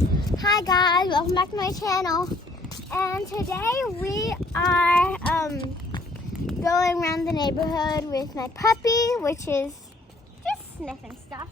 Hi guys, welcome back to my channel. And today we are going around the neighborhood with my puppy, which is just sniffing stuff,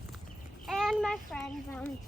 and my friend Valentina.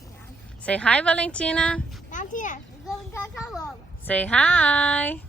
Say hi, Valentina. Valentina, we're going to go Lola. Say hi.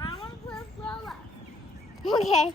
I want to play with Lola. Okay,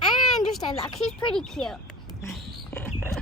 I understand that. She's pretty cute.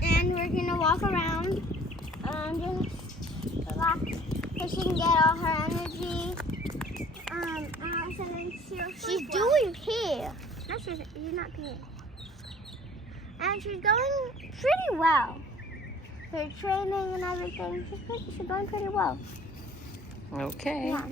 And we're gonna walk around and just relax so she can get all her energy. And then she's doing pee. No, she's not peeing. And she's going pretty well. Her training and everything, she's going pretty well. Okay. Yeah.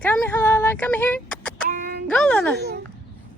Come here, Lola. Come here. And Go, Lola.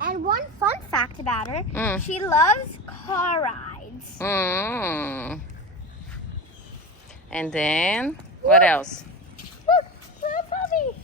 And one fun fact about her, she loves car rides. And then, what else? Look, little puppy.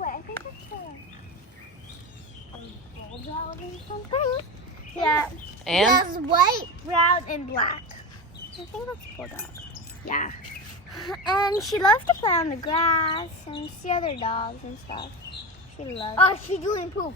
Wait, I think that's a bulldog or something. Yeah. And? It has white, brown, and black. I think that's a bulldog. Yeah. And she loves to play on the grass and see other dogs and stuff. She loves. Oh, she's doing poop.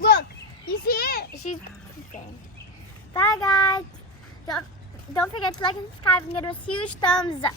Look, you see it? She's pooping. Bye, guys. Don't forget to like and subscribe and give us a huge thumbs up.